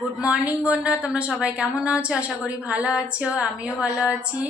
Good morning বন্ধুরা, তোমরা সবাই কেমন আছো? আশা করি ভালো আছো, আমিও ভালো আছি।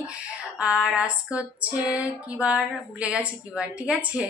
আর আজকে হচ্ছে কী বার, ভুলে গেছি কী বার, ঠিক আছে।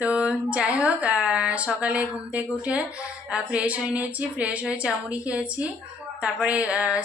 তো যাই হোক, সকালে ঘুম থেকে উঠে ফ্রেশ হয়ে নিয়েছি, ফ্রেশ হয়ে চাউমুড়ি খেয়েছি। তারপরে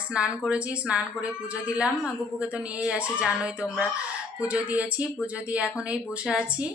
স্নান করেছি, স্নান করে পুজো দিলাম। গুপুকে তো নিয়েই আসি, জানোই তোমরা। পুজো দিয়েছি, পুজো দিয়ে এখন এই বসে আছি।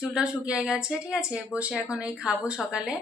চুলটা শুকিয়ে গেছে, ঠিক আছে। বসে এখন এই খাবো সকালে,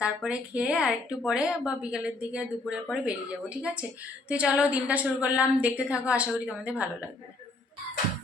তারপরে খেয়ে আর একটু পরে বা বিকালের দিকে দুপুরের পরে বেরিয়ে যাবো, ঠিক আছে। তো চলো দিনটা শুরু করলাম, দেখতে থাকো, আশা করি তোমাদের ভালো লাগবে।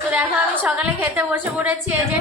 তো দেখো আমি সকালে খেতে বসে পড়েছি, এই যে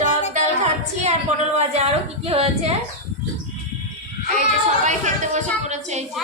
টক ডাল খাচ্ছি আর পটল ভাজা, আরো কি কি হয়েছে। এই যে সবাই খেতে বসে পড়েছে, এই যে।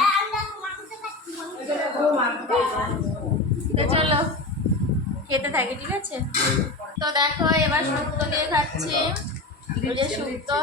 তো চলো খেতে থাকি, ঠিক আছে। তো দেখো এবার শুক্তো দিয়ে খাচ্ছি, এই যে শুক্তো,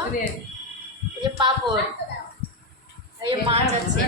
এই যে পাঁপড়, এই যে মাছ আছে,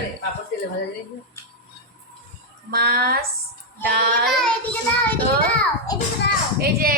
মাছ, ডাল, শুক্তো, এই যে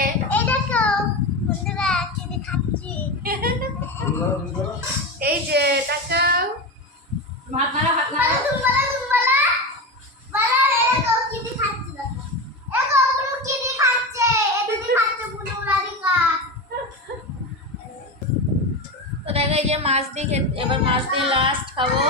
এই যে তাকাও, তো দেখো এই যে মাছ দিয়ে খেতে, এবার মাছ দিয়ে লাস্ট খাবো।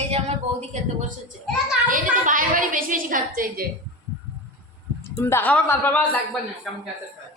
এই যে আমার বৌদি খেতে বসেছে, এই যে তো বাইরে বাড়ি বেশি বেশি খাচ্ছে, এই যে তুমি দেখাবার বাবা দেখবে না কেমন খেতে খায়।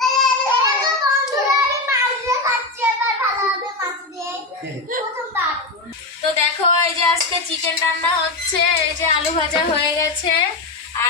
তো দেখো এই যে আজকে চিকেন রান্না হচ্ছে, এই যে আলু ভাজা হয়ে গেছে,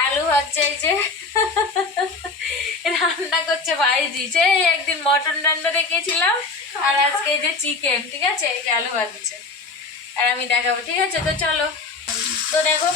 আলু ভাজছে, এই যে রান্না করছে ভাইজি। সেই একদিন মটন রান্না দেখিয়েছিলাম, আর আজকে এই যে চিকেন, ঠিক আছে। এই যে আলু ভাজছে আর আমি দেখাবো, ঠিক আছে। তো চলো। তো দেখো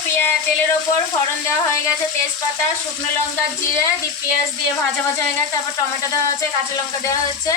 তেলের ওপর ফোড়ন দেওয়া হয়ে গেছে, তেজপাতা, শুকনো লঙ্কা, জিরে দিয়ে পেঁয়াজ দিয়ে ভাজা ভাজা হয়ে গেছে। তারপর টমেটো দেওয়া হয়েছে, কাঁচা লঙ্কা দেওয়া হয়েছে।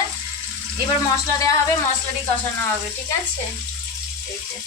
এবার মশলা দেওয়া হবে, মশলা দিয়ে কষানো হবে, ঠিক আছে। এই যে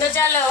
তো চলো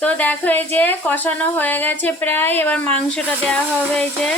তো দেখো এই যে কষানো হয়ে গেছে প্রায়, এবার মাংসটা দেওয়া হবে। এই যে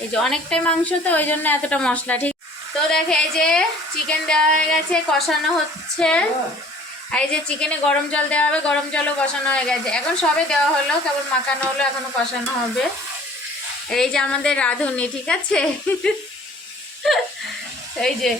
এই যে অনেকটাই মাংস, তো ওই জন্য এতটা মশলা, ঠিক। তো দেখো এই যে চিকেন দেওয়া হয়ে গেছে, কষানো হচ্ছে। আর এই যে চিকেনে গরম জল দেওয়া হবে, গরম জলও কষানো হয়ে গেছে। এখন সবে দেওয়া হলো, কেবল মাখানো হলো, এখনো কষানো হবে। এই যে আমাদের রাঁধুনি, ঠিক আছে। এই যে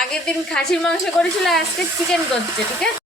আগের দিন খাসির মাংস করেছিল, আজকে চিকেন করছে, ঠিক আছে।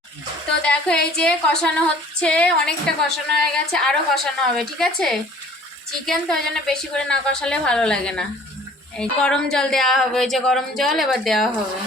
তো দেখো এই যে কষানো হচ্ছে, অনেকটা কষানো হয়ে গেছে, আরো কষানো হবে, ঠিক আছে। চিকেন তো ওই জন্য বেশি করে না কষালে ভালো লাগে না। এই গরম জল দেওয়া হবে, এই যে গরম জল এবার দেওয়া হবে।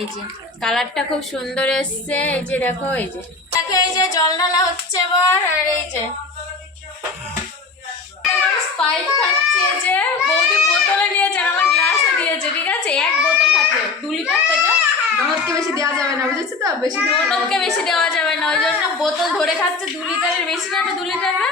এই যে কালারটা খুব সুন্দর এসছে, এই যে দেখো, এই যে দেখো এই যে জল ঢালা হচ্ছে এবার। আর এই যে স্পাইট খাচ্ছে, এই যে বৌদি বোতলে নিয়েছে, আমার গ্লাসে দিয়েছে, ঠিক আছে। এক বোতল খাচ্ছে, 2 লিটার থেকে। ননদকে বেশি দেওয়া যাবে না, বুঝেছো তো? বেশি ননদকে বেশি দেওয়া যাবে না, ওই জন্য বোতল ধরে খাচ্ছে। 2 লিটারের বেশি না, 2 লিটার না,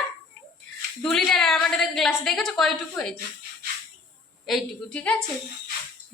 2 লিটার। আর আমাদের গ্লাসে দেখেছো কয়টুকু হয়েছে? এইটুকু, ঠিক আছে।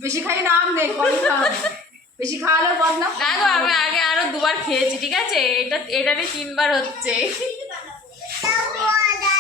বেশি খাই নাম নেই, কম খাও। বেশি খাওয়ালে বদনাম। না গো, আমি আগে আরো 2 বার খেয়েছি, ঠিক আছে। এটাতে 3 বার হচ্ছে।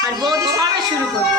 আর বৌদি সবে শুরু করবে।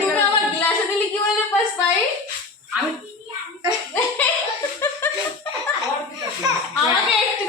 তুমি আমার গ্লাসে দিলে কি বলে পাস পাই? আমি আমাকে একটু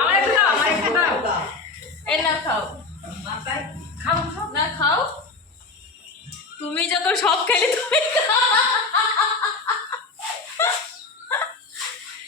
আমার একটু দাও, আমার একটু দাও। এই না, খাও খাও খাও। না, খাও। তুমি যখন সব খেলে তুমি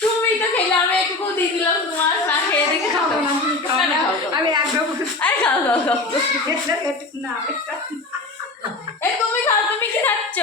তুমি তো খেলে, আমি একটু দিয়ে দিলাম তোমার, না খেয়ে দেখে খাও। আমি একদম আরে খাও খাও খাও। না এই তুমি খাও, তুমি কি খাচ্ছ?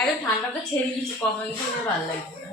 আরে ঠান্ডাটা ছেড়ে দিচ্ছি, কমে গেছে, ভালো লাগছে না।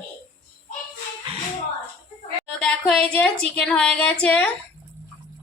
তো দেখো এই যে চিকেন হয়ে গেছে,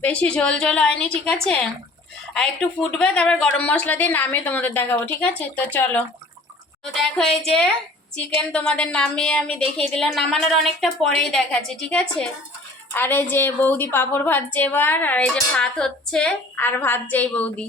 বেশি ঝোল ঝোল হয়নি, ঠিক আছে। আর একটু ফুটবে, তারপর গরম মশলা দিয়ে নামিয়ে তোমাদের দেখাবো, ঠিক আছে। তো চলো। তো দেখো এই যে চিকেন তোমাদের নামিয়ে আমি দেখিয়ে দিলাম, নামানোর অনেকটা পরেই দেখাচ্ছি, ঠিক আছে। আর এই যে বৌদি পাঁপড় ভাজছে এবার, আর এই যে ভাত হচ্ছে, আর ভাজছে এই বৌদি।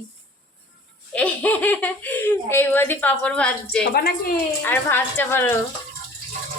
এই বৌদি পাঁপড় ভাজছে নাকি আর ভাত চাপালো।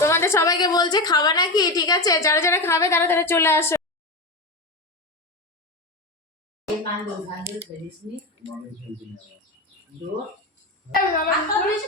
তোমাদের সবাইকে বলছে খাবা নাকি? ঠিক আছে, যারা যারা খাবে তারা তারা চলে আসো।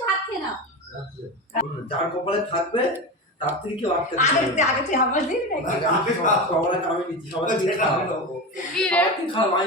ভাত খেয়ে নাও। যার কপালে থাকবে তার থেকে কেউ আটকে আগে তুই আমার দিন আমি নিচ্ছি সবাই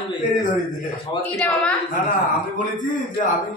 না আমি বলেছি যে আমি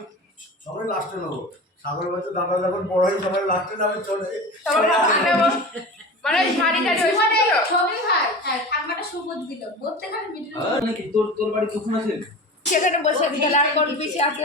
সবাই লাস্টে নেবো। সাগর বলছে দাদা যখন বড় হয়ে সবাই লাস্টে যাবে চলে মানে শাড়ি টাড়ি ছবি ভাই হ্যাঁ ঠাম্মাটা সুবোধ দিল বলতে খালি মিডিল নাকি তোর তোর বাড়ি কখন আছে? সেখানে বসে খেলা কোন পিছে আছে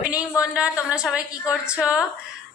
ইভিনিং বন্ধুরা, তোমরা সবাই কি করছো?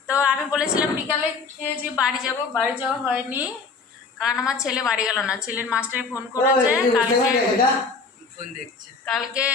তো আমি বলেছিলাম বিকালে খেয়ে যে বাড়ি যাওয়া হয়নি, কারণ আমার ছেলে বাড়ি গেল না। ছেলের মাস্টারে ফোন করেছে কালকে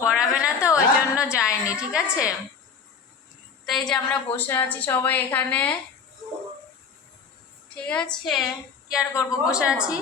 পড়াবে না, তো ওই জন্য যায়নি। ঠিক আছে, তো এই যে আমরা বসে আছি সবাই এখানে। ঠিক আছে, কি আর করবো, বসে আছি।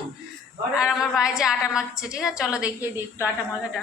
আর আমার ভাই যে আটা মাখছে, ঠিক আছে চলো দেখিয়ে দিই একটু আটা মাখাটা।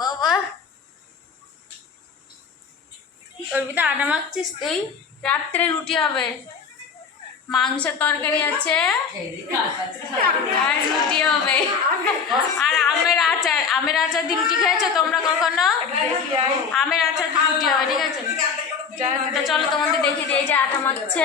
বাবা ওর ভিতরে আটা মাখছিস তুই? রাত্রে রুটি হবে, মাংসের তরকারি আছে আর রুটি হবে। আর আমের আচার দিয়ে রুটি খেয়েছো তোমরা কখনো? আমের আচার দিয়ে রুটি হবে। ঠিক আছে, তো চলো তোমাদের দেখিয়ে দিই। এই যে আটা মাখছে,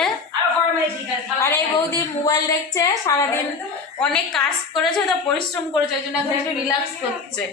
আর এই বৌদি মোবাইল দেখছে। সারাদিন অনেক কাজ করেছে, তো পরিশ্রম করেছে, ওই জন্য এখন একটু রিল্যাক্স করছে।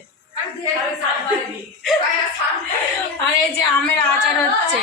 আর এই যে আমের আচার হচ্ছে,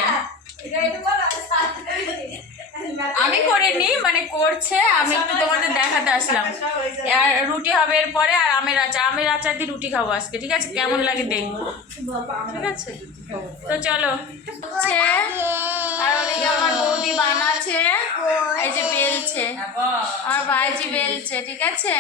আমি করিনি, মানে করছে, আমি একটু তোমাদের দেখাতে আসলাম। আর রুটি হবে এরপরে, আর আমের আচার দিয়ে রুটি খাবো আজকে। ঠিক আছে, কেমন লাগে দেখবো। ঠিক আছে, তো চলো। আর ওদিকে আমার বৌদি বানাচ্ছে, এই যে বেলছে, আর ভাইজি বেলছে। ঠিক আছে,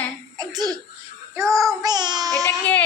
এটা কে?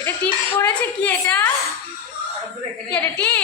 এটা টিপ করেছে কি? এটা কি?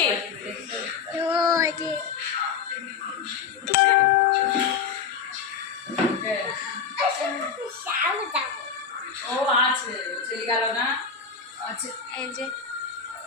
এটা টিপ? ও আছে চলে গেল না আছে এই যে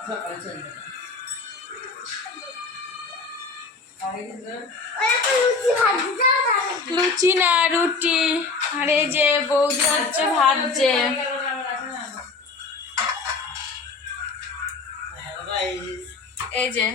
সকালে চলে গেল লুচি না রুটি। আর এই যে বৌদি হচ্ছে ভাজছে। এই যে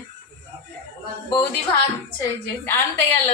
বৌদি ভাজছে, এই যে আনতে গেল।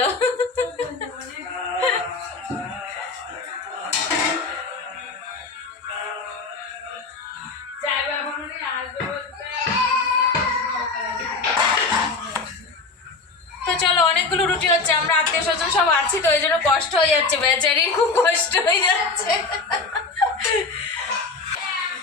তো চলো, অনেকগুলো রুটি হচ্ছে, আমরা আত্মীয় স্বজন সব আছি, তো ওই জন্য কষ্ট হয়ে যাচ্ছে, বেচারির খুব কষ্ট হয়ে যাচ্ছে।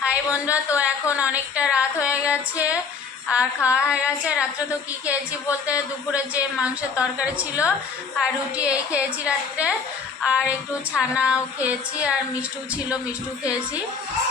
হাই বন্ধুরা, তো এখন অনেকটা রাত হয়ে গেছে আর খাওয়া হয়ে গেছে। রাত্রে তো কী খেয়েছি বলতে, দুপুরে যে মাংসের তরকারি ছিল আর রুটি এই খেয়েছি রাত্রে, আর একটু ছানাও খেয়েছি, আর মিষ্টিও ছিল, মিষ্টিও খেয়েছি।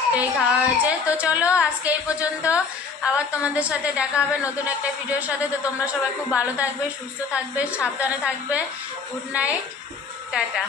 তো এই খাওয়া হয়েছে। তো চলো আজকে এই পর্যন্ত, আবার তোমাদের সাথে দেখা হবে নতুন একটা ভিডিওর সাথে। তো তোমরা সবাই খুব ভালো থাকবে, সুস্থ থাকবে, সাবধানে থাকবে। Good night, tata.